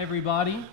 everybody?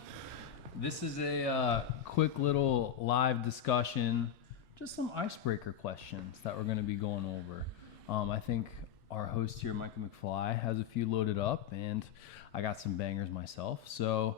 This is a quick little live discussion, just some icebreaker questions that we're going to be going over. I think our host here, Micah McFly, has a few loaded up, and I got some bangers myself. So,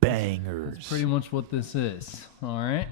bangers. That's pretty much what this is. All right.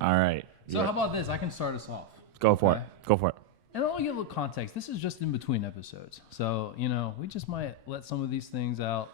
All right. So how about this? I can start us off. Go for it. Go for it. And I'll give a little context. This is just in between episodes. So, we just might let some of these things out,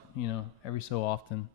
every so often.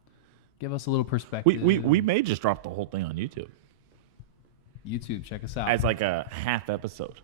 Give us a little perspective. We may just drop the whole thing on YouTube. YouTube, check us out. As like a half episode.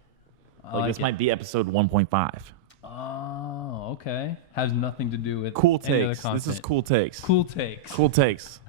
Like this might be episode 1.5. Oh, okay. Has nothing to do with cool any other takes. content. This is cool takes. Cool takes. Cool takes.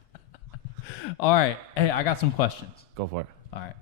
All right. Hey, I got some questions. Go for it. All right.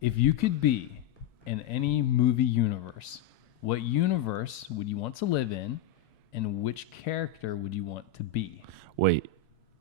If you could be in any movie universe, what universe would you want to live in, and which character would you want to be? Wait,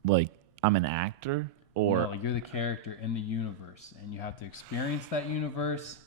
like I'm an actor, or no, you're the character in the universe, and you have to experience that universe.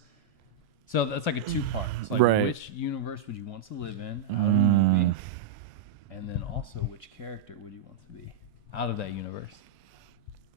So that's like a two-part. It's like right. Which universe would you want to live in out of the movie, and then also which character would you want to be out of that universe?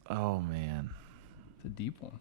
Oh man, it's a deep one.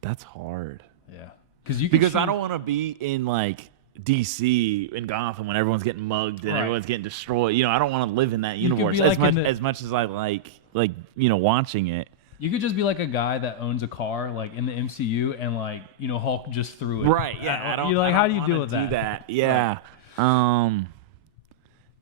That's hard. Yeah, because I don't want to be in like DC in Gotham when everyone's getting mugged and everyone's getting destroyed. I don't want to live in that universe as much as I like watching it. You could just be like a guy that owns a car like in the MCU and like Hulk just threw it. Right. Yeah. How do you deal with that? Yeah. Right.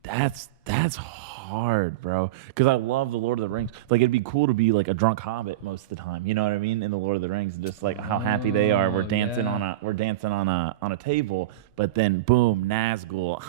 That's hard, bro. Because I love the Lord of the Rings. Like it'd be cool to be like a drunk hobbit most of the time. You know what I mean? In the Lord of the Rings, and just like how happy they are. We're dancing on a table, but then boom, Nazgul.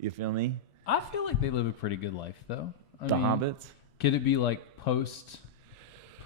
You feel me? I feel like they live a pretty good life though. The hobbits. Could it be like post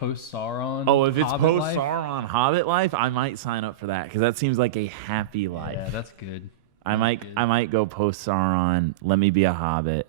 Sauron? Oh, if it's post Sauron Hobbit life, I might sign up for that because that seems like a happy life. Yeah, that's good. I might go post Sauron. Let me be a hobbit.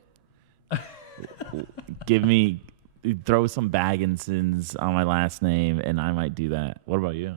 Throw some Bagginsons on my last name, and I might do that. What about you?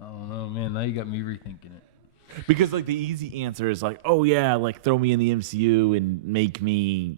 I don't know, man. Now you got me rethinking it. Because like the easy answer is like, oh yeah, like throw me in the MCU and make me,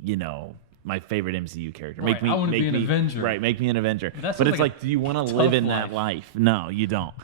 my favorite MCU character. Right, I want to be an Avenger. Right, make me an Avenger. But it's like, do you want to live in that life? No, you don't.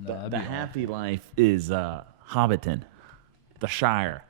No, the happy life is Hobbiton, the Shire.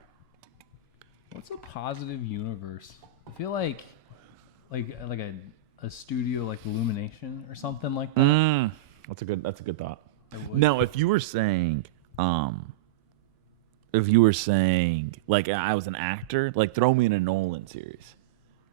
What's a positive universe? I feel like a studio like Illumination or something like that. That's a good thought. Now, if you were saying like I was an actor, like throw me in a Nolan series.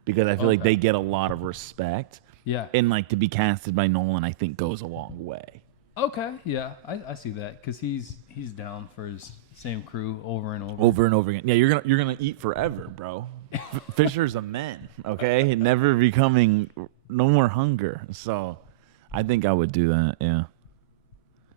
Because I feel like they get a lot of respect. Yeah. And like to be casted by Nolan, I think goes a long way. Okay. Yeah, I see that because he's down for his same crew over and over. Over and over again. Yeah, you're gonna eat forever, bro. Fishers of men. Okay, never becoming no more hunger. So, I think I would do that. Yeah.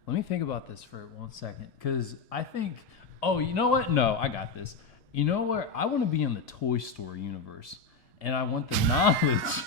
Let me think about this for 1 second because I think. Oh, you know what? No, I got this. You know where I want to be in the Toy Story universe. And I want the knowledge.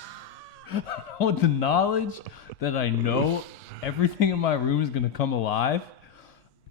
I want the knowledge that I know everything in my room is gonna come alive.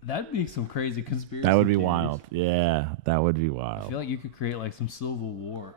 That'd be some crazy conspiracy. That would be theories. wild. Yeah, that would be wild. I feel like you could create like some Civil War.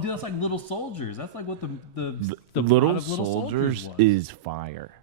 Dude, that's like Little Soldiers. That's like what the Little Soldiers is fire.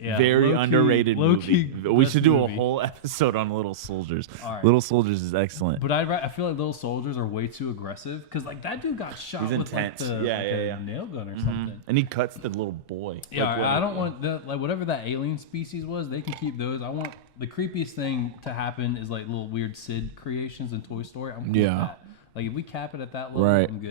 Yeah, very underrated movie. We should do movie. A whole episode on Little Soldiers. Right. Little Soldiers is excellent. But I feel like Little Soldiers are way too aggressive because like that dude got shot with intense. Like a nail gun or something. And he cuts the little boy. Yeah, I don't want whatever that alien species was. They can keep those. I want the creepiest thing to happen is like little weird Sid creations in Toy Story. I'm cool with that. Like if we cap it at that level, I'm good.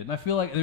And I feel like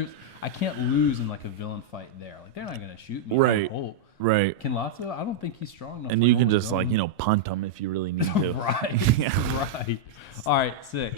I can't lose in like a villain fight there. Like they're not gonna shoot me. Right. Right. Ken Lato, I don't think he's strong enough. And you can just punt him if you really need to. Right. Yeah. Right. All right. Sick.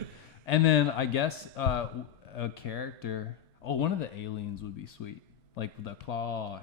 And then I guess a character. Oh, one of the aliens would be sweet, like the claw.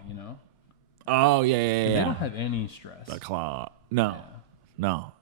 Oh yeah. They don't have any stress. The claw. No.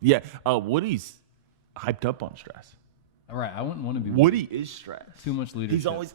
Yeah. Woody's hyped up on stress. All right. I wouldn't want to be. Woody is stressed. Too much leadership. He's always.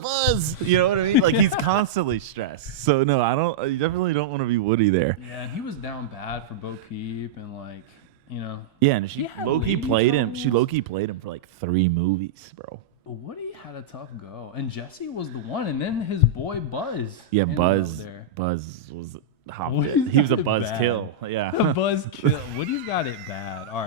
Buzz. You know what I mean? Like he's constantly stressed. So no, I definitely don't want to be Woody there. Yeah, he was down bad for Bo Peep and like you know. Yeah, and He she had low-key leading played him. She troubles. low-key played him for like 3 movies, bro. Woody had a tough go, and Jesse was the one, and then his boy Buzz. Yeah, ended Buzz. up there. Buzz was hot. Woody's He was a got it buzz bad. kill. Yeah. A buzz kill. Woody's got it bad. All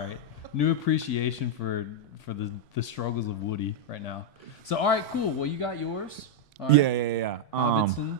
right, new appreciation for the struggles of Woody right now. So all right, cool. Well, you got yours. All right. Yeah. Hobbiton,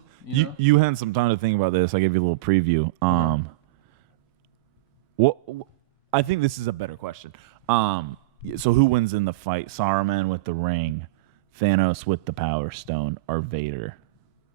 You had some time to think about this. I gave you a little preview. What I think this is a better question. So who wins in the fight? Saruman with the ring, Thanos with the Power Stone, or Vader?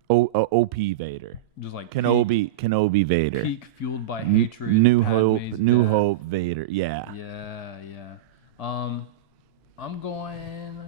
OP Vader. Just like Kenobi Vader. peak fueled by hatred. New Padme's death. Hope Vader. Yeah. Yeah. I'm going.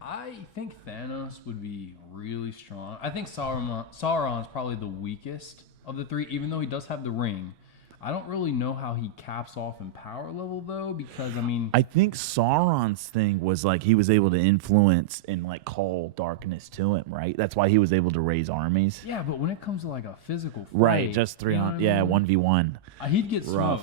I think Thanos would be really strong. I think Sauron's probably the weakest of the 3, even though he does have the ring. I don't really know how he caps off in power level though, because I mean, I think Sauron's thing was like he was able to influence and like call darkness to him, right? That's why he was able to raise armies. yeah, but when it comes to like a physical fight, Right, just 3 you know on, what I yeah, mean? 1v1. He'd get Rough.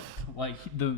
smoked. Like the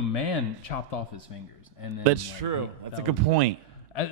man chopped off his fingers, and then That's like, true. That's a that good was- point.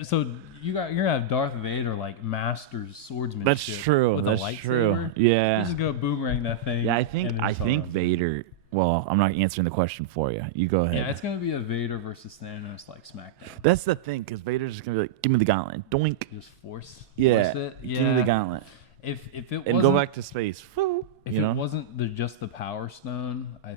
So you're gonna have Darth Vader like masters swordsmanship. That's true. With That's a lightsaber. true. Yeah. He's just gonna boomerang that thing. Yeah, I and think then Sauron. Vader. Well, I'm not answering the question for you. You go ahead. Yeah, it's gonna be a Vader versus Thanos like SmackDown. That's the thing, because Vader's just gonna be like, "Give me the gauntlet, doink." Just force Yeah, it. Yeah. give me the gauntlet, If it and wasn't, go back to space. Woo, if you know? it wasn't just the Power Stone, I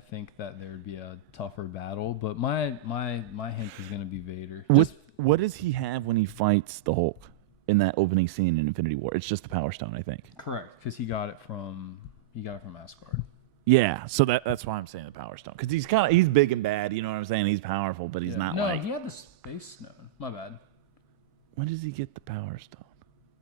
think that there would be a tougher battle. But my hint is gonna be Vader. What does he have when he fights the Hulk in that opening scene in Infinity War? It's just the Power Stone, I think. Correct, because he got it from Asgard. Yeah, so that's why I'm saying the Power Stone, because he's big and bad. You know what I'm saying? He's powerful, but he's Yeah. not No, like. he had the Space Stone. My bad. When does he get the Power Stone?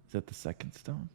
Is that the second stone?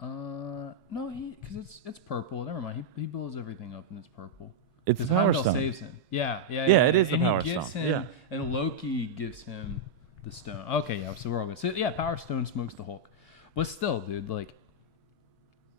No, because it's purple. Never mind. He blows everything up and it's purple. It's the Because Power Heimdall Stone. saves him. Yeah. Yeah, it is the And Power he gives Stone. him- Yeah. And Loki gives him the stone. Okay, yeah, so we're all good. So yeah, Power Stone smokes the Hulk. But still, dude, like,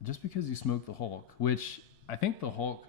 just because you smoke the Hulk, which I think the Hulk,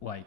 like,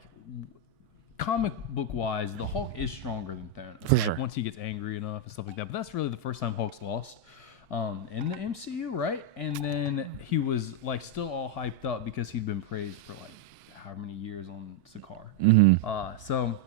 comic book wise, the Hulk is stronger than Thanos. For like, sure. Once he gets angry enough and stuff like that. But that's really the first time Hulk's lost. In the MCU, right? And then he was like still all hyped up because he'd been praised for like however many years on Sakaar. Mm-hmm. So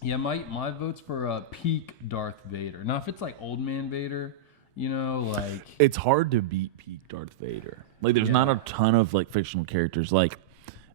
yeah, my vote's for peak Darth Vader. Now if it's like old man Vader, you know, like It's hard to beat peak Darth Vader. Like, there's not a ton of like fictional characters, like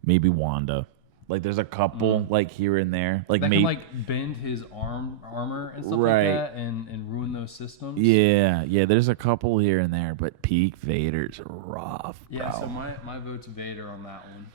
maybe Wanda. Like, there's a couple like here and there, like that maybe. can like bend his armor and stuff Right. like that and ruin those systems. Yeah, there's a couple here and there, but peak Vader's rough, bro. Yeah, so my vote's Vader on that one.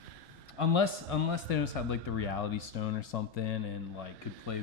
Unless Thanos had like the reality stone or something and like could play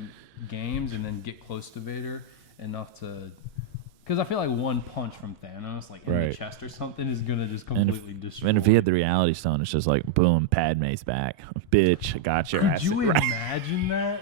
games and then get close to Vader enough to, because I feel like one punch from Thanos like in the Right. chest or something is gonna just and completely destroy. if he had the reality stone, it's just like boom, Padme's back, bitch, I got your Could ass. you right. imagine that,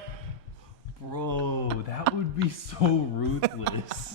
bro? That would be so ruthless.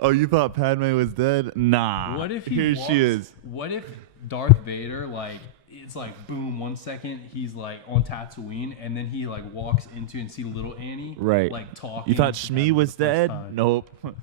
Oh, you thought Padme was dead? Nah. What if he Here walks, she is. What if Darth Vader, like, it's like boom, 1 second he's like on Tatooine, and then he like walks into and see little Annie, Right. like talking. You thought to Shmi them was for the first dead? time. Nope.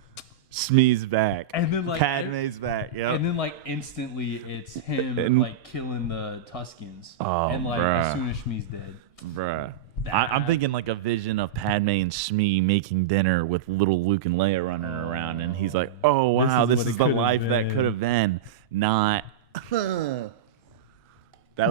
Shmi's back. And then like Padme's back. Yep. and then like instantly it's him And- like killing the Tuscans. Oh, and like bruh. as soon as Shmi's dead. Bruh. I'm thinking like a vision of Padme and Shmi making dinner with little Luke and Leia running around, and he's like, "Oh wow, This this is is what the it could've life that been." could have been." Not. That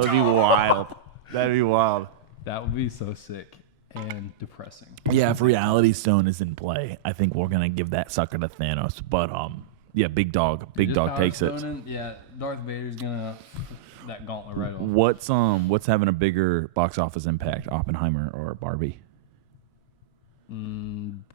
would be wild. That'd be wild. That would be so sick and depressing. Yeah, if Reality Stone is in play, I think we're gonna give that sucker to Thanos. But yeah, Big Dog Just Dog Power takes it. Stone yeah, Darth Vader's gonna that gauntlet right off. What's having a bigger box office impact, Oppenheimer or Barbie?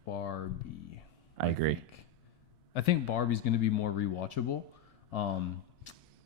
Barbie. I agree. I think Barbie's going to be more rewatchable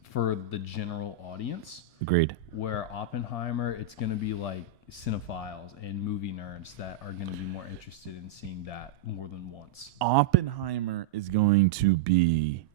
for the general audience, Agreed. where Oppenheimer, it's going to be like cinephiles and movie nerds that are going to be more interested in seeing that more than once. Oppenheimer is going to be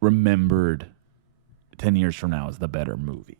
remembered 10 years from now as the better movie.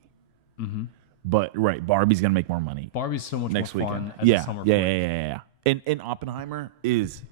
Mm-hmm. But Barbie's gonna make more money Barbie's so much next more weekend. fun as a summer flick. Yeah. And Oppenheimer is.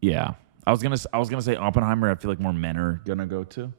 Yeah, I was gonna say Oppenheimer. I feel like more men are gonna go to,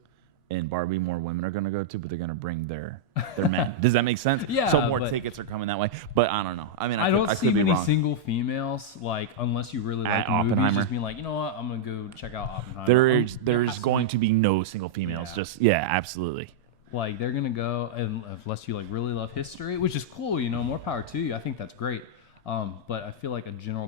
and Barbie more women are gonna go to, but they're gonna bring their men. Does that make sense? Yeah, So more tickets are coming that way, but I don't know. I mean, I don't I see could be many wrong. single females like unless you really like At the movies, Oppenheimer. just being like, you know what, I'm gonna go check out Oppenheimer. There's going to be no single females. Yeah. Absolutely. Like they're gonna go, and unless you like really love history, which is cool, more power to you. I think that's great. But I feel like a general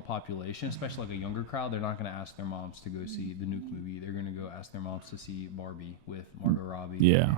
population, especially like a younger crowd, they're not gonna ask their moms to go see the Nuke movie. They're gonna go ask their moms to see Barbie with Margot Robbie, and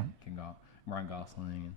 Ryan Gosling,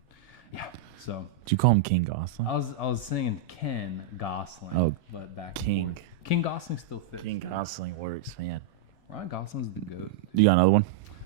and So Did you call him King Gosling? I was saying Ken Gosling, but back King. King Gosling still fits. King Gosling works, man. Ryan Gosling's the goat. You got another one?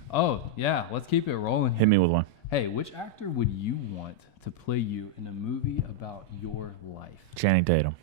Oh yeah, let's keep it rolling. Hit me with one. Hey, which actor would you want to play you in a movie about your life? Channing Tatum.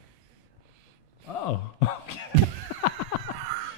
Oh, okay.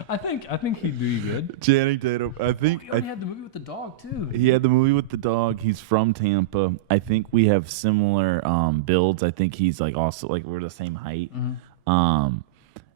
I think he'd be good. Channing Tatum. I think He already had the movie with the dog too. he had the movie with the dog. He's from Tampa. I think we have similar builds. I think he's like also like we're the same height. Mm-hmm.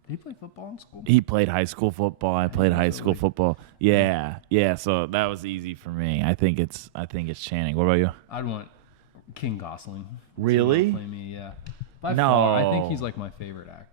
Did he play football in school? He played high school football. I played high school football. Yeah. So that was easy for me. I think it's Channing. What about you? I'd want King Gosling. Really? To play me, yeah. By No. far, I think he's like my favorite actor.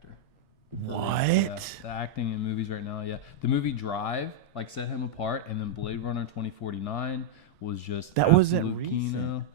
What? Yeah, the acting in movies right now, yeah. The movie Drive, like, set him apart, and then Blade Runner 2049 was just That wasn't absolute recent. Kino.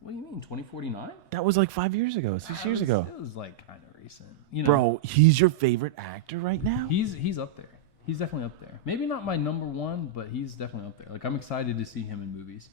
What do you mean, 2049? That was like 5 years ago, 6 years ago. It was like kind of recent. Bro, he's your favorite actor right now? He's up there. He's definitely up there. Maybe not my number one, but he's definitely up there. Like, I'm excited to see him in movies.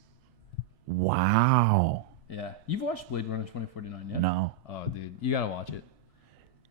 Wow. Yeah. You've watched Blade Runner 2049 yet? No. Oh, dude. You got to watch it.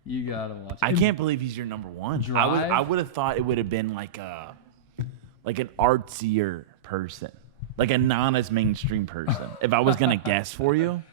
You got to watch it. I can't believe he's your number one. Drive? I would have thought it would have been like an artsier person. Like a non as mainstream person. If I was going to guess for you.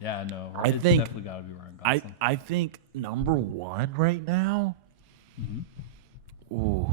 Yeah, no. I It's think definitely got to be Ryan Gosling. I think number one right now. Mm-hmm. Ooh,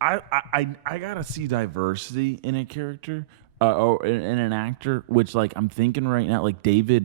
I gotta see diversity in a character or in an actor. Which like I'm thinking right now, like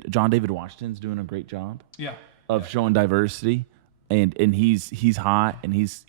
John David Washington's doing a great job. Yeah. Of showing diversity. And he's hot and he's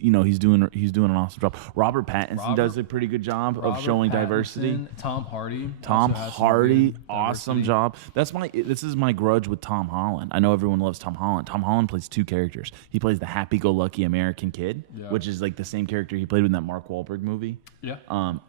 doing an awesome job. Robert Pattinson does a pretty good job of showing diversity. Tom Hardy, awesome job. This is my grudge with Tom Holland. I know everyone loves Tom Holland. Tom Holland plays two characters. He plays the happy-go-lucky American kid, which is like the same character he played in that Mark Wahlberg movie. Yeah.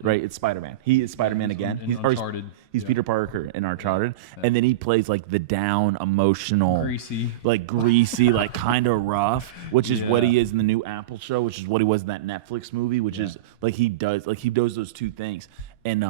Right. It's Spider-Man. He is Spider-Man again. He's Uncharted. He's Peter Parker in Uncharted, and then he plays like the down, emotional, greasy, like kind of rough, which is what he is in the new Apple show, which is what he was in that Netflix movie, which is like he does those two things, and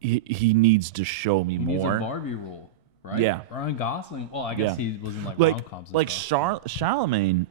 he needs to show me more. He needs a Barbie role, right? Yeah. Ryan Gosling. Well, I guess he was in like rom-coms. Like Chalamet.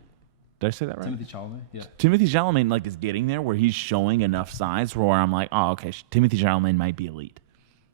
Did I say that right? Timothy Chalamet. Yeah. Timothy Chalamet like is getting there where he's showing enough signs where I'm like, oh, okay, Timothy Chalamet might be elite.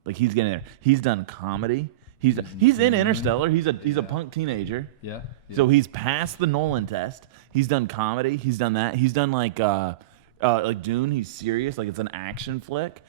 Like he's getting there. He's done comedy. He's in Interstellar. He's a punk teenager. Yeah. So he's passed the Nolan test. He's done comedy. He's done that. He's done like Dune. He's serious. Like it's an action flick.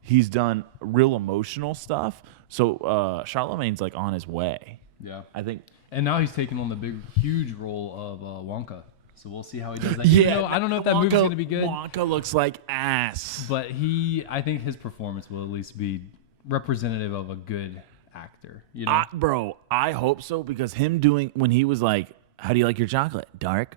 He's done real emotional stuff. So Charlemagne's like on his way. Yeah. I think. And now he's taking on the huge role of Wonka. So we'll see how he does that. Yeah, I don't know if that movie's going to be good. Wonka looks like ass. But I think his performance will at least be representative of a good actor. Bro, I hope so because him doing when he was like, "How do you like your chocolate? Dark,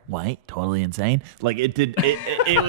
white, totally insane." Like it did. It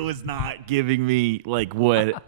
was not giving me like what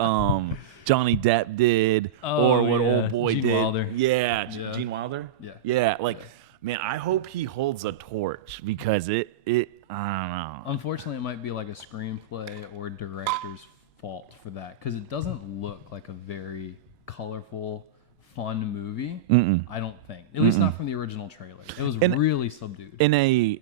Johnny Depp did or what old boy Gene did. Wilder. Yeah, Gene Wilder. Yeah. Like. Man, I hope he holds a torch because I don't know. Unfortunately, it might be like a screenplay or director's fault for that because it doesn't look like a very colorful, fun movie. I don't think, at least not from the original trailer. It was really subdued. In a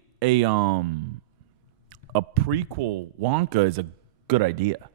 prequel, Wonka is a good idea.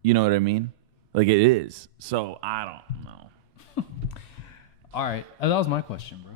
You know what I mean? Like it is. So I don't know. All right, that was my question, bro.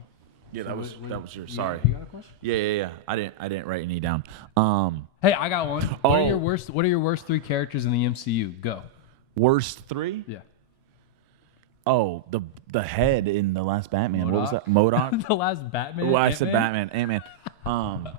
Yeah, that was yours. Sorry. You got a question? Yeah. I didn't write any down. Hey, I got one. What are your worst 3 characters in the MCU? Go. Worst 3? Yeah. Oh, the head in the last Batman. What was that? MODOK? The last Batman? Well, I said Batman. Ant-Man.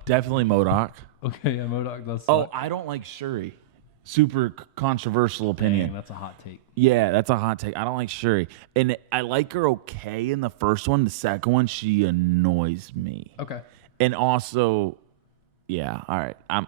Definitely MODOK. Okay, yeah, MODOK does suck. Oh, I don't like Shuri. Super controversial opinion. Dang, that's a hot take. Yeah, that's a hot take. I don't like Shuri. And I like her okay in the first one. The second one, she annoys me. Okay. And also, yeah, all right. I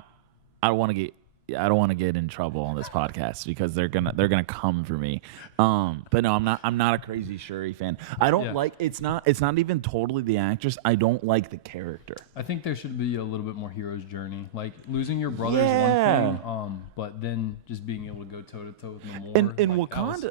don't want to get in trouble on this podcast because they're gonna come for me. But no, I'm not a crazy Shuri fan. I don't like it's not even totally the actress. I don't like the character. I think there should be a little bit more hero's journey. Like losing your brother is one thing, but then just being able to go toe to toe with Namor. And like,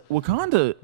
Wakanda.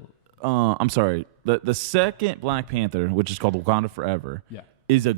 I'm sorry. The second Black Panther, which is called Wakanda Forever, is a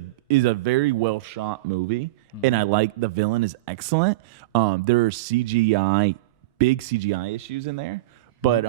very well shot movie. And I like the villain is excellent. There are big CGI issues in there, but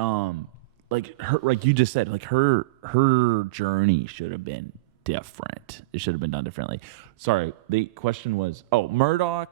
like you just said, like her journey should have been different. It should have been done differently. Sorry, the question was MODOK.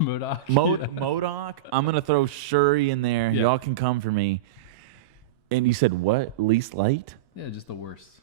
MODOK. I'm gonna throw Shuri in there. Yeah. Y'all can come for me. And you said what? Least light? Yeah, just the worst.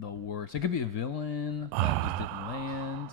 The worst. It could be a villain that just didn't land.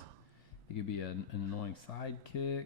It could be an annoying sidekick.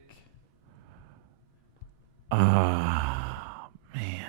Man.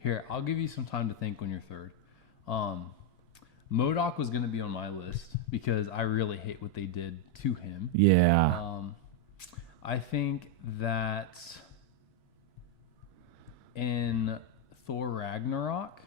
Here, I'll give you some time to think on your third. MODOK was going to be on my list because I really hate what they did to him. Yeah. I think that in Thor Ragnarok,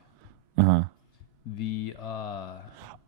the I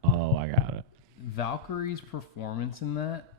got it. Valkyrie's performance in that.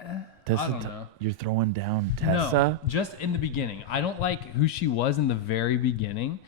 I don't know. You're throwing down Tessa? No, just in the beginning. I don't like who she was in the very beginning,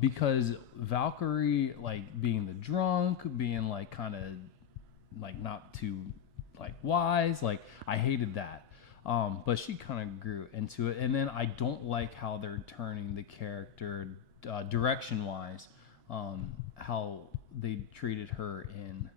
because Valkyrie, like being the drunk, being like kind of like not too like wise, like I hated that. But she kind of grew into it, and then I don't like how they're turning the character direction-wise, how they treated her in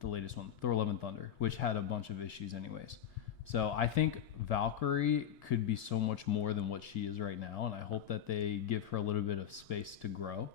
the latest one, Thor: Love and Thunder, which had a bunch of issues anyways. So I think Valkyrie could be so much more than what she is right now, and I hope that they give her a little bit of space to grow.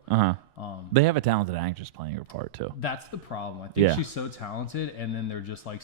They have a talented actress playing her part too. That's the problem. I think she's so talented, and then they're just like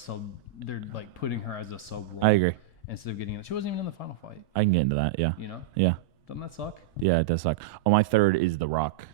they're like putting her as a sub role. I agree. Instead of getting she wasn't even in the final fight. I can get into that. Yeah. You know. Yeah. Doesn't that suck? Yeah, it does suck. Oh, my third is the Rock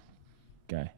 guy.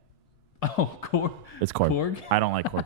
Oh, Korg. It's Korg. Korg? I don't like Korg.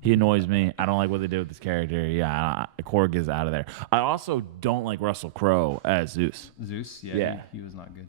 He annoys me. I don't like what they did with this character. Yeah, Korg is out of there. I also don't like Russell Crowe as Zeus. Zeus? Yeah. He was not good.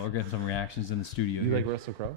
We're getting some reactions in the studio. You like Russell Crowe?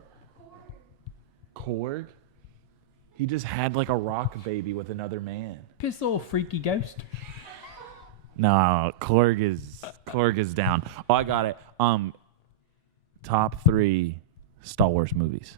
Korg? He just had like a rock baby with another man. Piss little freaky ghost. No, Korg is down. Oh, I got it. Top 3 Star Wars movies.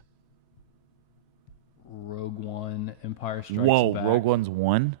Rogue One, Empire Strikes Back. Rogue One's 1?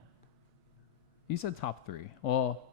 You said top 3. Well,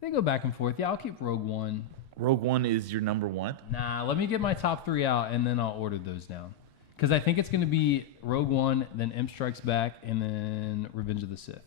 they go back and forth. Yeah, I'll keep Rogue One. Rogue One is your number 1? Nah, let me get my top 3 out, and then I'll order those down. Because I think it's going to be Rogue One, then Empire Strikes Back, and then Revenge of the Sith.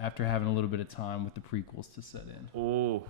After having a little bit of time with the prequels to set in. Oh.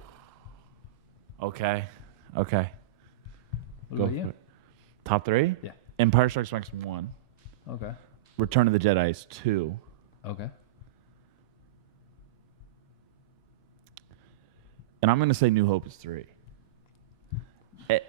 Okay. What about you? Top 3? Yeah. Empire Strikes Back is 1. Okay. Return of the Jedi is 2. Okay. And I'm going to say New Hope is 3.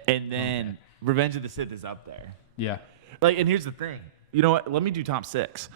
And then Revenge of the Sith is up there. Yeah. And here's the thing. You know what? Let me do top 6.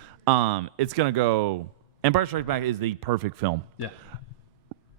It's going to go... Empire Strikes Back is the perfect film. Yeah.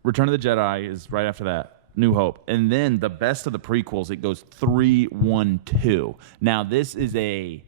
Return of the Jedi is right after that. New Hope. And then the best of the prequels, it goes 3, 1, 2. Now, this is a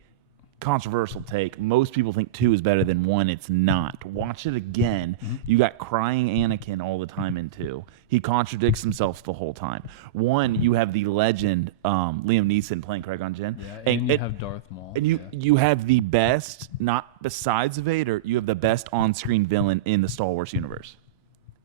controversial take. Most people think 2 is better than 1. It's not. Watch it again. Mm-hmm. You got crying Anakin all the time in 2. He contradicts himself the whole time. 1, you have the legend, Liam Neeson playing Qui-Gon Jinn. Yeah, and you have Darth Maul. And you have the best, not besides Vader, you have the best on-screen villain in the Star Wars universe.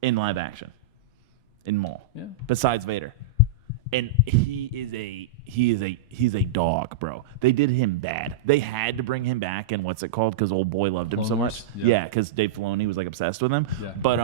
In live action. In Maul. Yeah. Besides Vader. And he's a dog, bro. They did him bad. They had to bring him back, and what's it called? Because old boy loved him so much. Yeah, because Dave Filoni was like obsessed with him. Yeah. But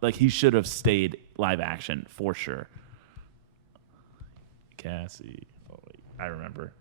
like he should have stayed live action for sure. Cassie, oh wait, I remember.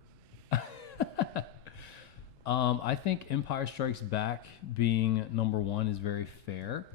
I think Empire Strikes Back being number 1 is very fair.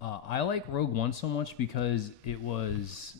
I like Rogue One so much because it was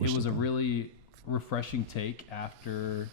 a really refreshing take after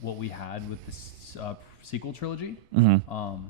what we had with this sequel trilogy. Mm-hmm.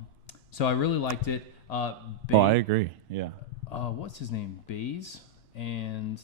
So I really liked it. I agree. Yeah. What's his name? Baze and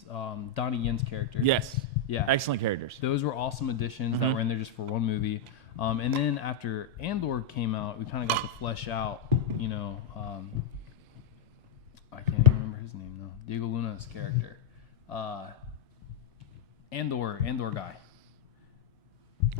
Donnie Yen's character. Yes. Yeah. Excellent characters. Those were awesome additions that were in there just for one movie. And then after Andor came out, we kind of got to flesh out, I can't even remember his name though. Diego Luna's character. Andor guy.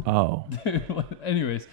Oh. Anyways,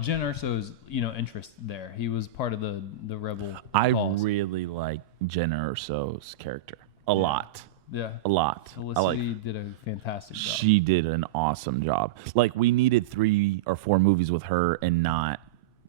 Jen Erso's, interest there. He was part of the rebel cause. Really like Jen Erso's character. A lot. Yeah. A lot. Felicity did a fantastic job. She did an awesome job. Like, we needed 3 or 4 movies with her and not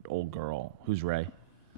old girl. Who's Ray?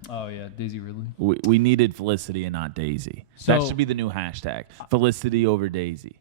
Oh, yeah. Daisy Ridley. We needed Felicity and not Daisy. That should be the new hashtag. Felicity over Daisy.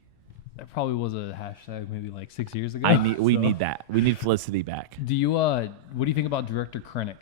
That probably was a hashtag maybe like 6 years ago. We need that. We need Felicity back. Do you what do you think about director Krennic?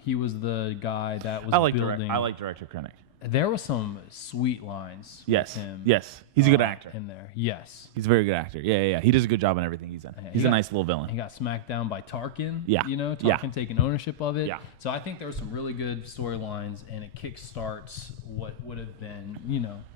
He was the guy that was building. I like director Krennic. There were some sweet lines. Yes. With him, yes. He's a good actor. In there. Yes. He's a very good actor. Yeah. He does a good job in everything he's in. He's a nice little villain. He got smacked down by Tarkin. Yeah. Tarkin taking ownership of it. Yeah. So I think there were some really good storylines, and it kickstarts what would have been,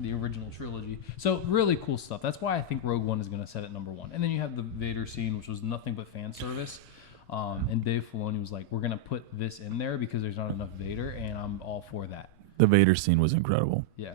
the original trilogy. So really cool stuff. That's why I think Rogue One is going to set it number 1. And then you have the Vader scene, which was nothing but fan service. And Dave Filoni was like, we're going to put this in there because there's not enough Vader, and I'm all for that. The Vader scene was incredible. Yeah.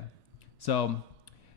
So,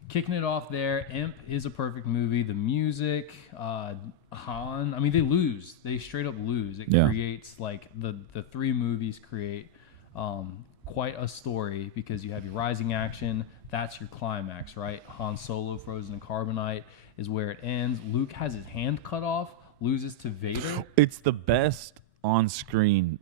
kicking it off there, Imp is a perfect movie. The music, Han, I mean, they lose. They straight up lose. It creates, like, the 3 movies create quite a story because you have your rising action. That's your climax, right? Han Solo, frozen in carbonite, is where it ends. Luke has his hand cut off, loses to Vader. It's the best on-screen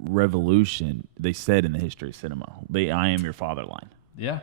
revolution they said in the history of cinema. I am your father line. Yeah.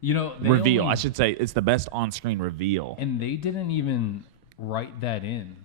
Reveal. I should say it's the best on-screen reveal. And they didn't even write that in.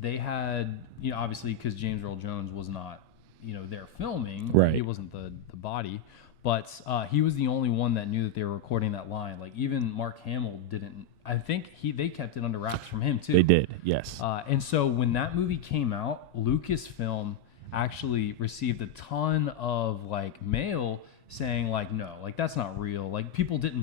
They had, obviously because James Earl Jones was not, there filming. Right. He wasn't the body. But he was the only one that knew that they were recording that line. Like even Mark Hamill didn't. I think they kept it under wraps from him too. They did, yes. And so when that movie came out, Lucasfilm actually received a ton of like mail saying like, no, like that's not real. Like people didn't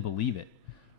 believe it.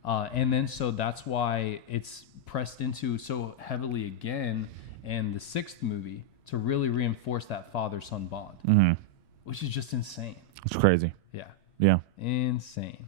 And then so that's why it's pressed into so heavily again in the 6th movie to really reinforce that father-son bond, which is just insane. It's crazy. Yeah. Yeah. Insane.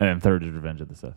And 3rd is Revenge of the Sith.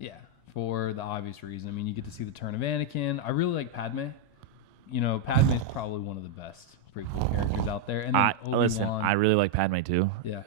Yeah, for the obvious reason. I mean, you get to see the turn of Anakin. I really like Padme. Padme is probably one of the best prequel characters out there. And then listen, I really like Padme too. Yeah.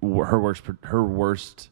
Her worst,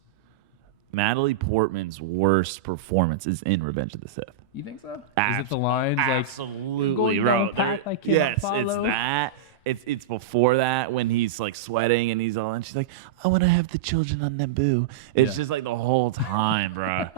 Natalie Portman's worst performance is in Revenge of the Sith. You think so? Is it the lines like absolutely, going bro? down a path I cannot follow? It's that. It's before that when he's like sweating and he's all and she's like, I want to have the children on Naboo. It's just like the whole time, bro.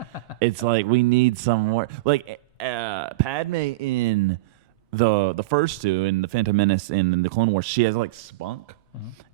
It's like we need some more. Like Padme in the first 2 in the Phantom Menace and in the Clone Wars, she has like spunk,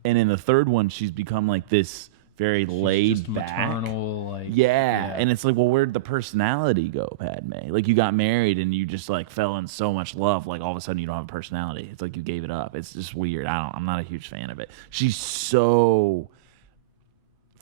and in the 3rd one she's become like this very laid back, maternal, like and it's like, well, where'd the personality go, Padme? Like you got married and you just like fell in so much love, like all of a sudden you don't have a personality. It's like you gave it up. It's just weird. I'm not a huge fan of it. She's so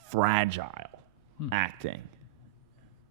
fragile acting,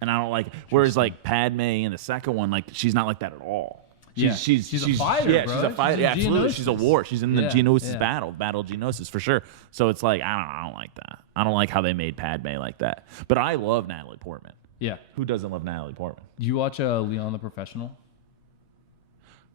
and I don't like it. Whereas like Padme in the 2nd one, like she's not like that at all. She's a fighter. Yeah, bro. She's a fighter. Yeah, absolutely. She's a war. She's in the Geonosis battle of Geonosis for sure. So it's like I don't like that. I don't like how they made Padme like that. But I love Natalie Portman. Yeah. Who doesn't love Natalie Portman? Do you watch Leon the Professional?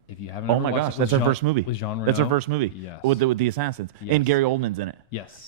If you haven't, oh my gosh, that's her first movie. With Jean Reno? That's her first movie. Yes. With the assassins, and Gary Oldman's in it. Yes.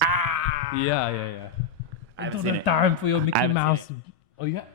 Yeah. I haven't don't seen have it. time for your Mickey Mouse. Oh, you have?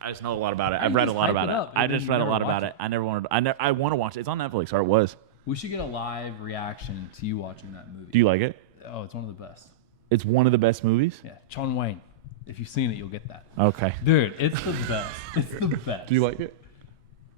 I just know a lot about it. I I've read a just lot hype about it it. up, I and then just you read a never lot watch about it. I want to watch it. It's on Netflix, or it was. We should get a live reaction to you watching that movie. Do you like it? Oh, it's one of the best. It's one of the best movies? Yeah, John Wayne. If you've seen it, you'll get that. Okay. Dude, it's the best. It's the best. Do you like it?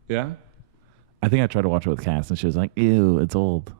Yeah? I think I tried to watch it with Cass, and she was like, ew, it's old.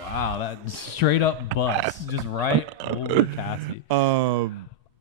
Wow, that straight up bust. Just right over Cassie.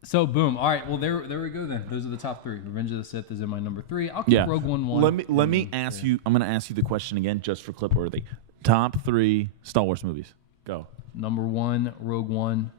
So, boom. All right, well, there we go then. Those are the top 3. Revenge of the Sith is in my number 3. I'll keep Rogue One 1. Let me ask you, I'm going to ask you the question again just for clip-worthy. Top 3 Star Wars movies. Go. Number 1, Rogue One.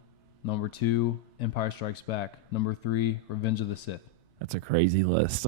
Number 2, Empire Strikes Back. Number 3, Revenge of the Sith. That's a crazy list.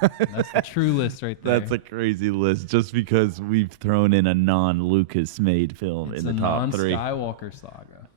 That's the true list right there. That's a crazy list just because we've thrown in a non-Lucas made film It's in the top 3. Skywalker saga.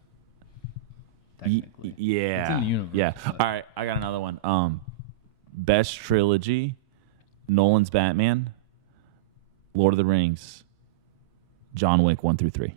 Technically. Yeah. It's in the universe. Yeah. But. All right, I got another one. Best trilogy, Nolan's Batman, Lord of the Rings, John Wick 1 through 3.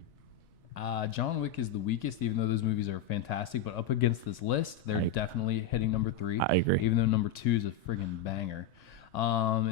John Wick is the weakest, even though those movies are fantastic. But up against this list, they're definitely hitting number 3. I agree. Even though number 2 is a friggin' banger.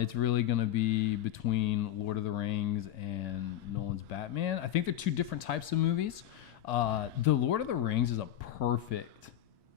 It's really going to be between Lord of the Rings and Nolan's Batman. I think they're 2 different types of movies. The Lord of the Rings is a perfect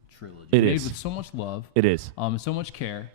trilogy. It made is. with so much love. It is. And so much care.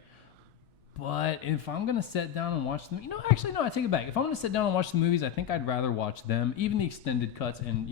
But if I'm going to sit down and watch them, actually, no, I take it back. If I'm going to sit down and watch the movies, I think I'd rather watch them, even the extended cuts, and,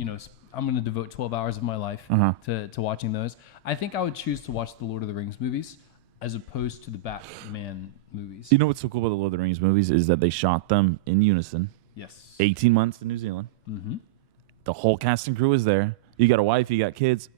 I'm going to devote 12 hours of my life to watching those. I think I would choose to watch the Lord of the Rings movies as opposed to the Batman movies. You know what's so cool about the Lord of the Rings movies is that they shot them in unison. Yes. 18 months in New Zealand. Mm-hmm. The whole cast and crew is there. You got a wife, you got kids.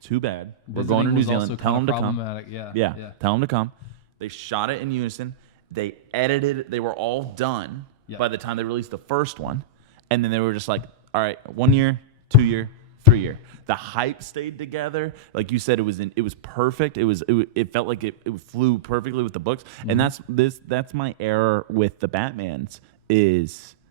Too bad. We're going to New Zealand. Tell them to come. Yeah. Tell them to come. They shot it in unison. They edited. They were all done by the time they released the first one. And then they were just like, all right, 1 year, 2 year, 3 year. The hype stayed together. Like you said, it was perfect. It felt like it flew perfectly with the books. Mm-hmm. And that's my error with the Batmans is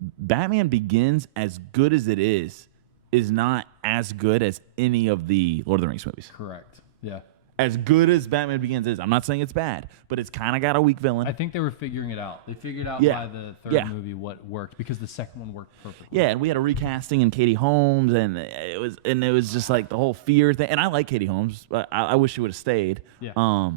Batman Begins, as good as it is not as good as any of the Lord of the Rings movies. Correct. Yeah. As good as Batman Begins is, I'm not saying it's bad, but it's kind of got a weak villain. I think they were figuring it out. They figured out by the third movie what worked because the second one worked perfectly. Yeah, and we had a recasting in Katie Holmes, and it was just like the whole fear thing. And I like Katie Holmes, but I wish she would have stayed. Yeah.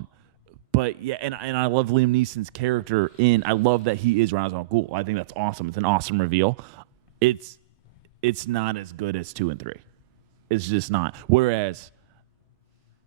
But yeah, and I love Liam Neeson's character I love that he is Ra's al Ghul. I think that's awesome. It's an awesome reveal. It's not as good as 2 and 3. It's just not. Whereas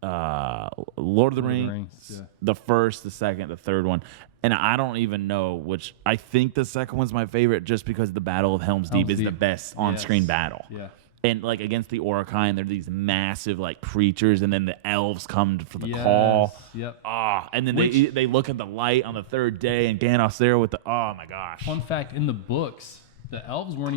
Lord of the Rings, the first, the second, the third one, and I don't even know which. I think the second one's my favorite just because the Battle of Helm's Deep is the best on-screen battle. Yeah. And like against the Orokai, and they're these massive like creatures, and then the elves come for the call. Yep. And then they look at the light on the third day, and Gandalf's there with oh my gosh. Fun fact: in the books, the elves weren't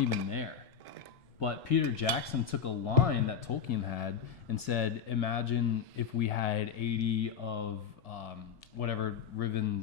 even there. But Peter Jackson took a line that Tolkien had and said, imagine if we had 80 of Rivendell?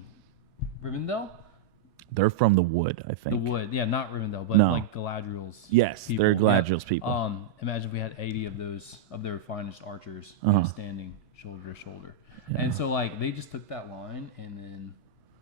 They're from the Wood, I think. The Wood, yeah, not Rivendell, but like Galadriel's Yes, people. they're Galadriel's people. Imagine if we had 80 of those, of their finest archers standing shoulder to shoulder. Yeah. And so like they just took that line and then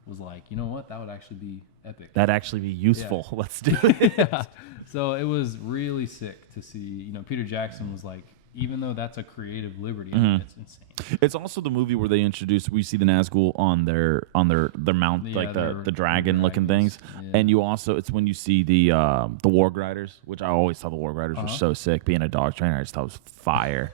was like, you know what, that would actually be epic. That'd actually be useful. Yeah. Let's do it. Yeah. So it was really sick to see, Peter Jackson was like, even though that's a creative liberty, it's insane. It's also the movie where we see the Nazgul on their mount, like the dragon looking things. Yeah. And it's when you see the Warg Riders, which I always thought the Warg Riders were so sick. Being a dog trainer, I just thought it was fire.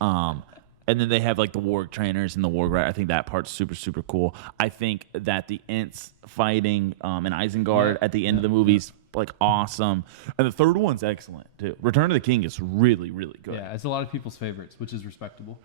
And then they have like the Warg trainers and the Warg Riders. I think that part's super, super cool. I think that the Ents fighting in Isengard at the end of the movie's like awesome. And the third one's excellent too. Return of the King is really, really good. Yeah, it's a lot of people's favorites, which is respectable.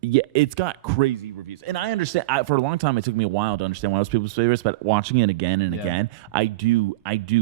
Yeah, it's got crazy reviews. And I understand, for a long time, it took me a while to understand why it was people's favorites, but watching it again and again, I do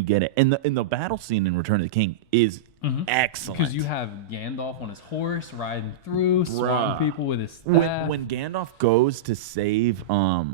get it. And the battle scene in Return of the King is excellent. Because you have Gandalf on his horse riding through, swatting people with his staff. When Gandalf goes to save, oh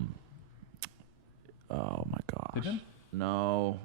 my gosh. Pippin? No.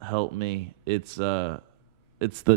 Help me. It's the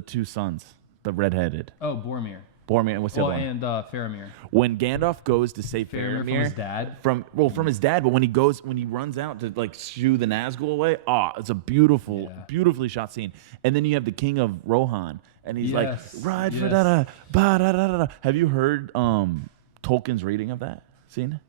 two sons, the redheaded. Oh, Boromir. Boromir and what's the other one? And Faramir. When Gandalf goes to save Faramir From his dad. From his dad, but when he runs out to like shoo the Nazgul away, it's a beautifully shot scene. And then you have the King of Rohan, and he's like, ride for da da da da. Have you heard Tolkien's reading of that scene?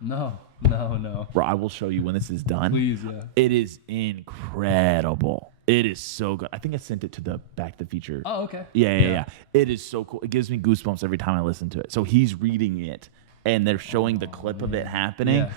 No. Bro, I will show you when this is done. Please, yeah. It is incredible. It is so good. I think I sent it to the Back to the Future. Oh, okay. Yeah. It is so cool. It gives me goosebumps every time I listen to it. So he's reading it, and they're showing the clip of it happening. Yeah.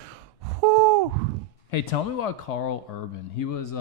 Whew. Hey, tell me why Carl Urban. He was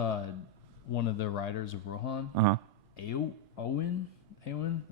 one of the writers of Rohan. Eowyn.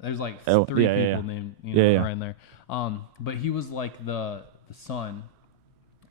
There's like three people named are in there. But he was like the son,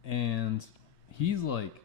and he's like.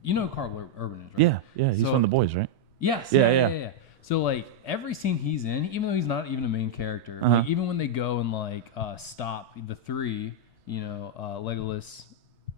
You know who Carl Urban is, right? Yeah. He's from The Boys, right? Yes. Yeah. So, like, every scene he's in, even though he's not even a main character, like, even when they go and, like, stop the three, Legolas,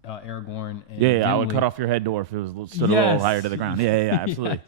Aragorn, and Gimli. I would cut off your head door if it was stood a little higher to the ground. Yeah, absolutely.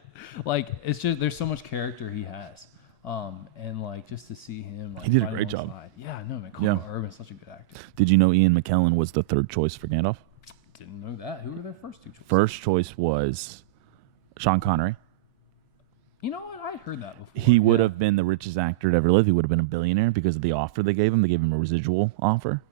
Like, it's just, there's so much character he has. And, like, just to see him. Like, he did a great job. Yeah, I know, man. Carl Urban's such a good actor. Did you know Ian McKellen was the third choice for Gandalf? Didn't know that. Who were their first two choices? First choice was Sean Connery. You know what? I heard that before. He would have been the richest actor to ever live. He would have been a billionaire because of the offer they gave him. They gave him a residual offer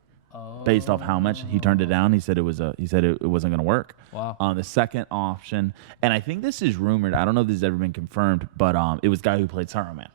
based off how much. He turned it down. He said it wasn't going to work. Wow. The second option, and I think this is rumored. I don't know if this has ever been confirmed, but it was the guy who played Saruman.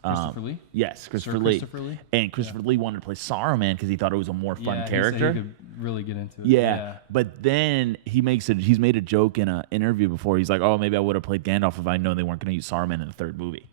Christopher Lee? Yes, Christopher Lee. And Christopher Lee wanted to play Saruman because he thought it was a more fun character. He could really get into it. Yeah. But then he's made a joke in an interview before. He's like, "Oh, maybe I would have played Gandalf if I known they weren't going to use Saruman in the third movie."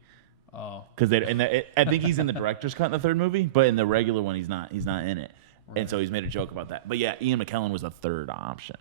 Oh. Because I think he's in the director's cut in the third movie, but in the regular one he's not. He's not in it. Right. And so he's made a joke about that. But yeah, Ian McKellen was a third option.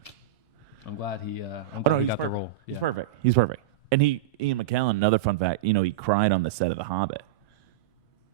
I'm glad he got perfect. the role. He's perfect. He's perfect. And Ian McKellen, another fun fact, he cried on the set of The Hobbit.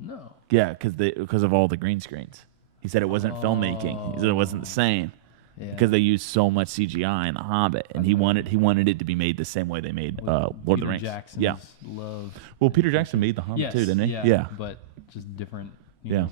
No. Yeah, because of all the green screens. He said it wasn't filmmaking. He said it wasn't the same. Yeah. Because they used so much CGI in The Hobbit, and he wanted it to be made the same way they made Lord of the Rings. Jackson's love. Well, Peter Jackson made The Hobbit too, didn't he? Yeah. But just different.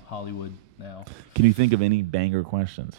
Hollywood now. Can you think of any banger questions?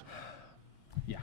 Yeah.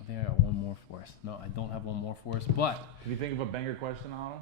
I think I got one more for us. No, I don't have one more for us, but. Can you think of a banger question, Otto?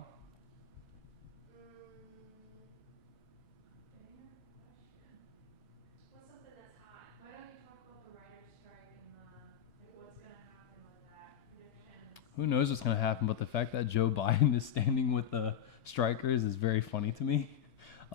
Who knows what's going to happen, but the fact that Joe Biden is standing with the strikers is very funny to me.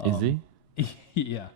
Is he? Yeah.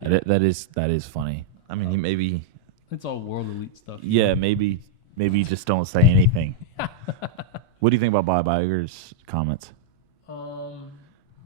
That is funny. I mean, he maybe... It's all world elite stuff. Yeah, maybe just don't say anything. What do you think about Bob Iger's comments?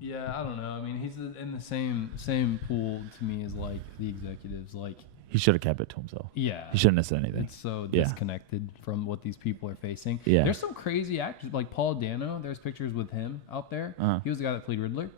Yeah, I don't know. I mean, he's in the same pool to me as, like, the executives, like... He should have kept it to himself. Yeah. He shouldn't have said anything. It's so disconnected from what these people are facing. Yeah. There's some crazy actors, like Paul Dano. There's pictures with him out there. He was the guy that played Riddler.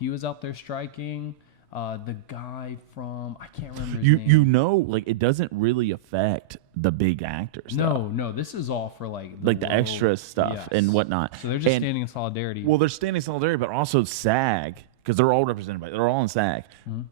He was out there striking. The guy from, I can't remember his name. Like, it doesn't really affect the big actors. No, this is all for, like the extra stuff and whatnot. So they're just standing in solidarity. Well, they're standing in solidarity, but also SAG, because they're all represented they're all in SAG.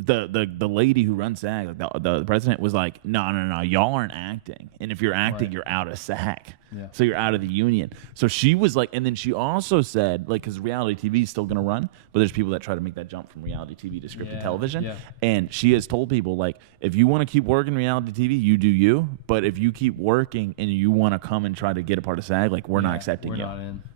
The lady who runs SAG, like the president, was like, no, y'all aren't acting, and if you're acting, you're out of SAG. Yeah. So you're out of the union. So she was like, and then she also said, like, because reality TV is still going to run, but there's people that try to make that jump from reality TV to scripted television. Yeah. And she has told people, like, if you want to keep working reality TV, you do you. But if you keep working and you want to come and try to get a part of SAG, like, we're not accepting you. We're not in.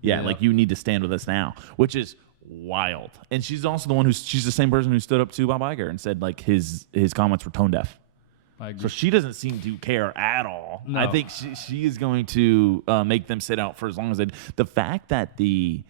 Yeah, like, you need to stand with us now, which is wild. And she's also the one she's the same person who stood up to Bob Iger and said, like, his comments were tone deaf. I agree. So she doesn't seem to care at all. No. I think she is going to make them sit out for as long as they. The fact that the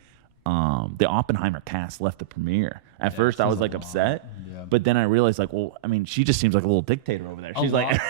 Oppenheimer cast left the premiere. At first, I was like upset, but then I realized, like, well, I mean, she just seems like a little dictator over there. She's like,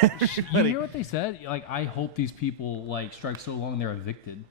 you hear what they said? Like, I hope these people like strike so long they're evicted.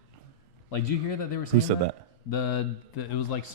Like, did you hear that they were saying? Who said that? It was like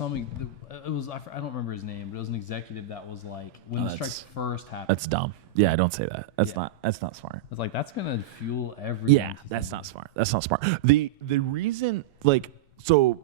I don't remember his name, but it was an executive that was like, when the strike first happened. That's dumb. Yeah, don't say that. That's not smart. It's like, that's gonna fuel everything. Yeah, that's not smart. That's not smart. The reason, like, so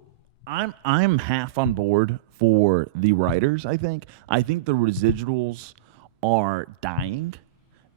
I'm half on board for the writers. I think the residuals are dying,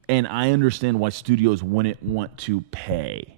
and I understand why studios wouldn't want to pay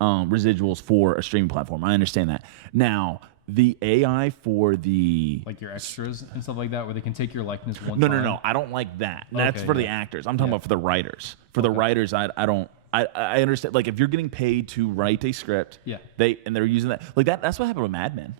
residuals for a streaming platform. I understand that. Now, the AI for the like your extras and stuff like that, where they can take your likeness one no, time. No. I don't like that. That's for the actors. I'm talking about for the writers. For the writers, I don't. I understand. Like if you're getting paid to write a script, they're using that. Like that's what happened with Mad Men.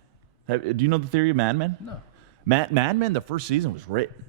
Do you know the theory of Mad Men? No. Mad Men, the first season was written,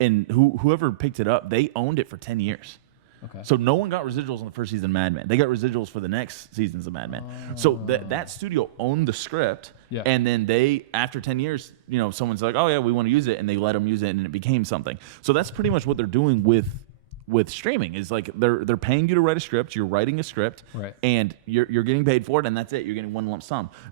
and whoever picked it up, they owned it for 10 years. Okay. So no one got residuals on the first season of Mad Men. They got residuals for the next seasons of Mad Men. So that studio owned the script, and then they, after 10 years, someone's like, oh yeah, we want to use it, and they let them use it, and it became something. So that's pretty much what they're doing with streaming. Is like they're paying you to write a script. You're writing a script, and you're getting paid for it, and that's it. You're getting one lump sum.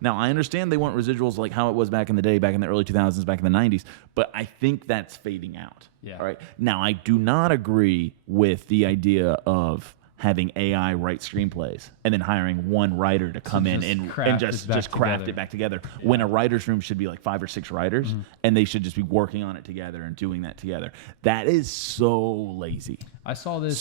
Now I understand they want residuals like how it was back in the day, back in the early 2000s, back in the 90s, but I think that's fading out. Yeah. All right. Now I do not agree with the idea of having AI write screenplays and then hiring one writer to come in and just craft it back together. When a writer's room should be like 5 or 6 writers, and they should just be working on it together and doing that together. That is so lazy. I saw this.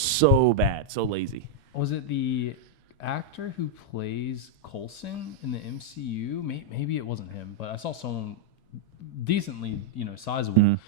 So bad. So lazy. Was it the actor who plays Coulson in the MCU? Maybe it wasn't him, but I saw someone decently, sizable.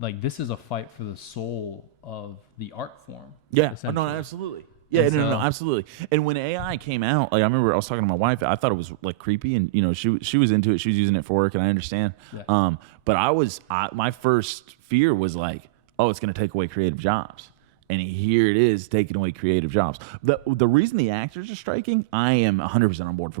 Like this is a fight for the soul of the art form. Yeah. No, absolutely. Yeah, no, absolutely. And when AI came out, like I remember I was talking to my wife, I thought it was like creepy, and she was into it. She was using it for work, and I understand. Yeah. But my first fear was like, oh, it's going to take away creative jobs. And here it is taking away creative jobs. The reason the actors are striking, I am 100% on board for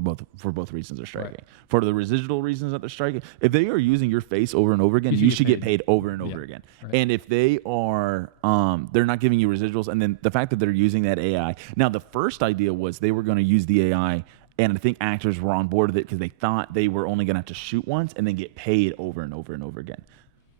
both reasons they're striking. Right. For the residual reasons that they're striking, if they are using your face over and over again, you should get paid over and over again. Right. And if they are, they're not giving you residuals, and then the fact that they're using that AI. Now, the first idea was they were going to use the AI, and I think actors were on board with it because they thought they were only going to have to shoot once and then get paid over and over and over again.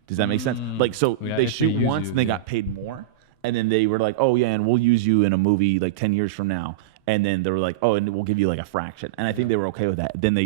Does that make sense? Like, so they shoot once and they got paid more. And then they were like, oh, yeah, and we'll use you in a movie like 10 years from now. And then they were like, oh, and we'll give you like a fraction. And I think they were okay with that. Then they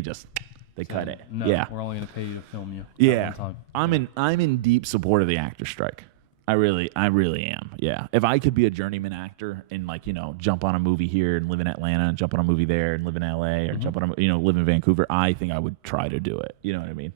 cut it. No, we're only going to pay you to film you. Yeah. I'm in deep support of the actor strike. I really am. Yeah. If I could be a journeyman actor and like, jump on a movie here and live in Atlanta and jump on a movie there and live in LA or jump on live in Vancouver, I think I would try to do it. You know what I mean?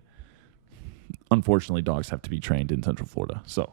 Unfortunately, dogs have to be trained in Central Florida. So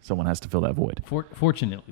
someone has to fill that void. Fortunately.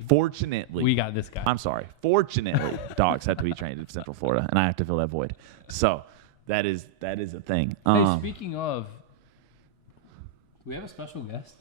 We got this guy. I'm sorry. Fortunately, dogs have to be trained in Central Florida, and I have to fill that void. So that is a thing. Hey, speaking of, do we have a special guest?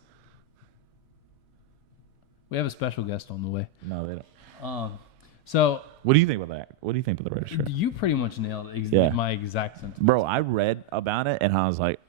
We have a special guest on the way. No, they don't. So what do you think about that? What do you think about the writer's strike? You pretty much nailed my exact sentence. Bro, I read about it, and I was like,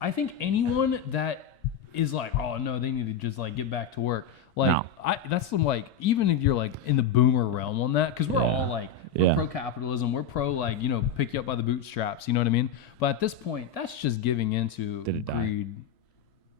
I think anyone that is like, oh no, they need to just like get back to work. Like, no. That's some like, even if you're like in the boomer realm on that, because we're all like, we're pro capitalism, we're pro like, pick you up by the bootstraps, you know what I mean? But at this point, that's just giving into greed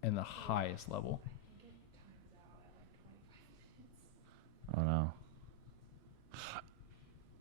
in the highest level. Oh no.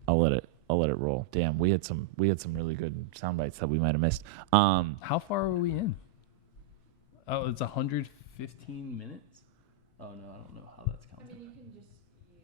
I'll let it roll. Damn, we had some really good sound bites that we might have missed. How far are we in? Oh, it's 115 minutes? Oh, no, I don't know how that's counted. I mean, you can just use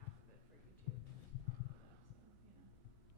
half of it for YouTube.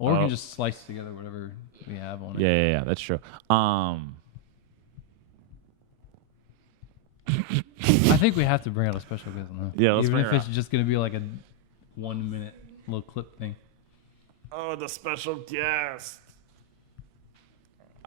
Or we can just slice together whatever we have on it. Yeah, that's true. I think we have to bring out a special guest on that. Yeah, let's Even bring if her it's out. just going to be like a 1 minute little clip thing. Oh, the special guest.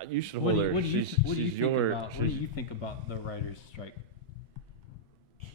You should What hold her. do you think about the writer's strike?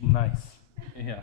Nice. Yeah.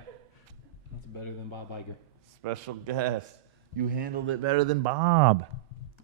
That's better than Bob Iger. Special guest. You handled it better than Bob.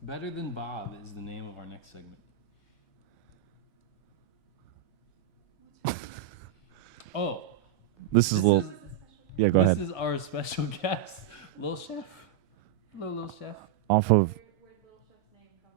Better Than Bob is the name of our next segment. Oh. This is little. Yeah, go ahead. This is our special guest, Lil Chef. Hello, Lil Chef. Off of. Where'd Little Chef's name come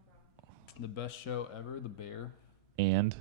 from? The best show ever, The Bear. And.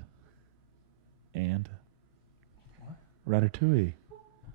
What? Ratatouille.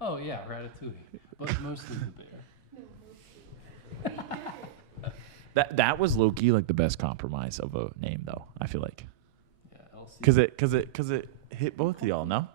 Oh, yeah, Ratatouille. But mostly The Bear. That was low key like the best compromise of a name though. I feel like Yeah, because it hit both of y'all. No,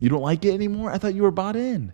you don't like it anymore. I thought you were bought in.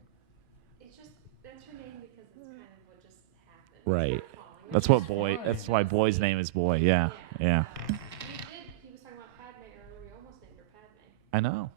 It's just, that's her name because it's kind of what just happened. Right. Calling That's her what that. boy. That's why boy's name is boy. Yeah. Yeah. He was talking about Padme earlier. We almost named her Padme. I know.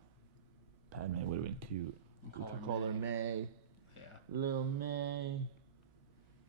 Padme would have been cute. We could call her May. Yeah. Little May.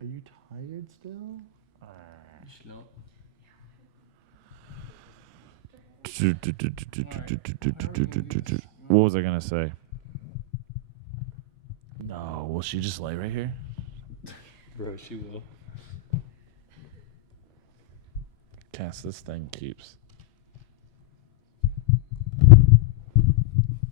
Are you tired still? What was I gonna say? No, will she just lay right here? Bro, she will. Cass, this thing keeps.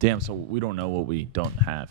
Damn, so we don't know what we don't have.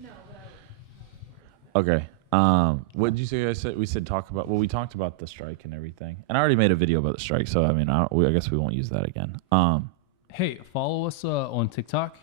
No, but I would. Okay. What did you say? I said we said talk about. Well, we talked about the strike and everything, and I already made a video about the strike. So I mean, I guess we won't use that again. Hey, follow us on TikTok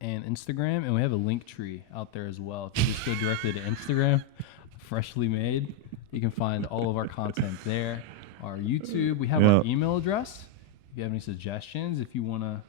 and Instagram, and we have a link tree out there as well. If you just go directly to Instagram, freshly made, you can find all of our content there. Our YouTube, we have our email address. If you have any suggestions, if you want to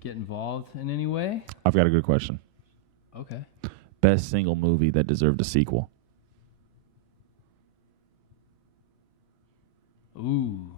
get involved in any way. I've got a good question. Okay. Best single movie that deserved a sequel. Ooh.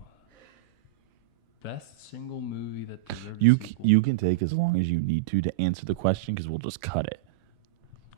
Best single movie that deserved You a sequel. you can take as long as you need to answer the question because we'll just cut it,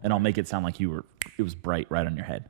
and I'll make it sound like it was bright right on your head.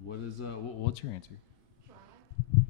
What is what's your answer? Drive.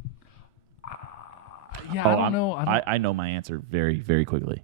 Yeah, I don't know. I know my answer very, very quickly.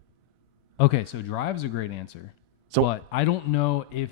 Okay, so Drive is a great answer. So- but I don't know if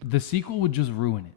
the sequel would just ruin it.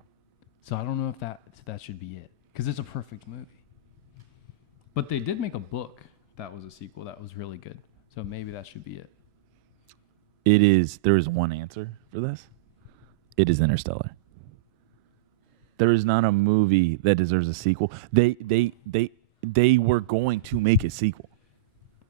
So I don't know if that should be it because it's a perfect movie. But they did make a book that was a sequel that was really good. So maybe that should be it. There is one answer for this. It is Interstellar. There is not a movie that deserves a sequel. They were going to make a sequel.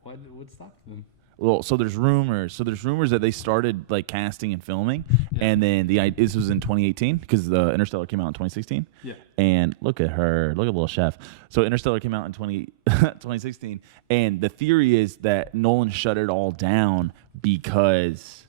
What stopped them? Well, so there's rumors that they started like casting and filming, and then this was in 2018 because the Interstellar came out in 2016. Yeah. And look at little chef. So Interstellar came out in 2016, and the theory is that Nolan shut it all down because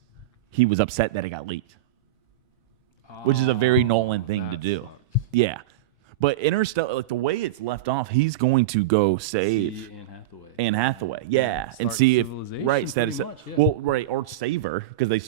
he was upset that it got leaked, which is a very Nolan thing to do. Sucks. Yeah. But Interstellar, like the way it's left off, he's going to go save See Anne Hathaway, yeah, and Start see if civilization, right, pretty much, yeah. well, right, or save her because they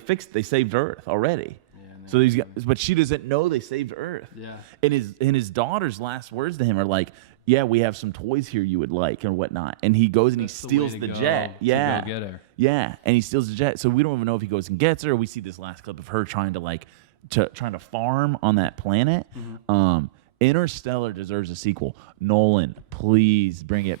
saved Earth already. Yeah, So these guys, but she doesn't know they saved Earth. Yeah. And his daughter's last words to him are like, "Yeah, we have some toys here you would like and whatnot." And he goes and That's he the way steals to the go jet. to Yeah, go get her. yeah, and he steals the jet. So we don't even know if he goes and gets her. Or we see this last clip of her trying to farm on that planet. Mm-hmm. Interstellar deserves a sequel. Nolan, please bring it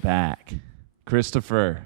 back. Christopher.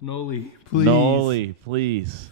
Noli, please. Noli, please.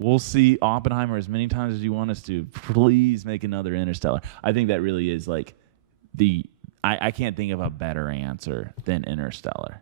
We'll see Oppenheimer as many times as you want us to. Please make another Interstellar. I think that really is like I can't think of a better answer than Interstellar.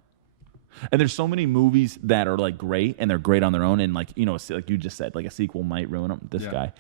And there's so many movies that are like great and they're great on their own, and like like you just said, like a sequel might ruin them. This guy.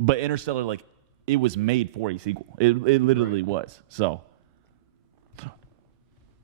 But Interstellar, like it was made for a sequel. It literally was. So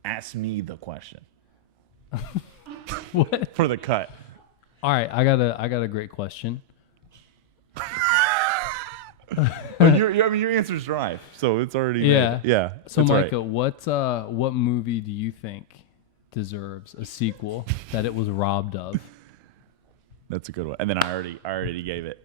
ask me the question. What? For the cut. All right, I got a great question. Your answer's Drive, so it's already Yeah. made. Yeah. So that's Micah, right. what movie do you think deserves a sequel that it was robbed of? That's a good one. And then I already gave it.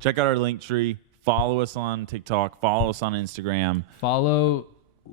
Check out our link tree. Follow us on TikTok. Follow us on Instagram. Follow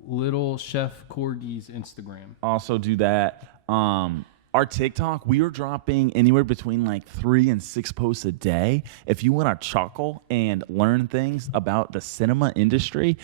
Little Chef Corgi's Instagram. Also do that. Our TikTok, we are dropping anywhere between like 3 and 6 posts a day. If you want to chuckle and learn things about the cinema industry,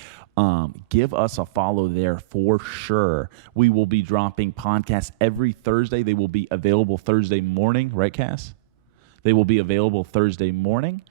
give us a follow there for sure. We will be dropping podcasts every Thursday. They will be available Thursday morning, right, Cass? They will be available Thursday morning.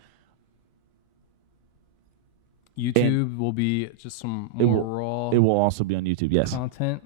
YouTube will be just some more raw It will also be on YouTube, yes. content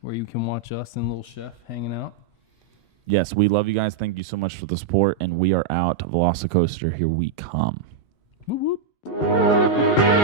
where you can watch us and Little Chef hanging out. Yes, we love you guys. Thank you so much for the support, and we are out. Velocicoaster, here we come. Whoop, whoop.